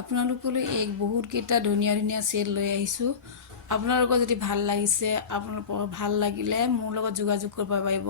আপোনালোকলৈ এক বহুত কেইটা ধুনীয়া ধুনীয়া চেট লৈ আহিছোঁ। আপোনালোকৰ যদি ভাল লাগিছে, আপোনালোকৰ ভাল লাগিলে মোৰ লগত যোগাযোগ কৰিব পাৰিব।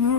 মোৰ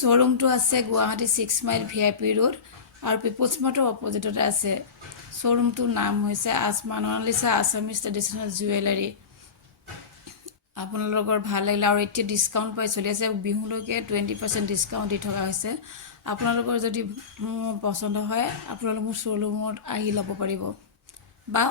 শ্ব'ৰুমটো আছে গুৱাহাটী 6 মাইল VIP ৰোড আৰু পিপলছ মাৰ্টৰ অপজিটতে আছে। শ্ব'ৰুমটোৰ নাম হৈছে মনালিছা আছামিজ ট্ৰেডিশ্যনেল জুৱেলাৰী। আপোনালোকৰ ভাল লাগিলে আৰু এতিয়া ডিছকাউণ্ট পাই চলি আছে, বিহুলৈকে 20% ডিছকাউণ্ট দি থকা হৈছে। আপোনালোকৰ যদি পচন্দ হয় আপোনালোক মোৰ শ্ব'ৰুমত আহি ল'ব পাৰিব বা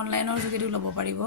অনলাইনৰ যোগেদিও ল'ব পাৰিব।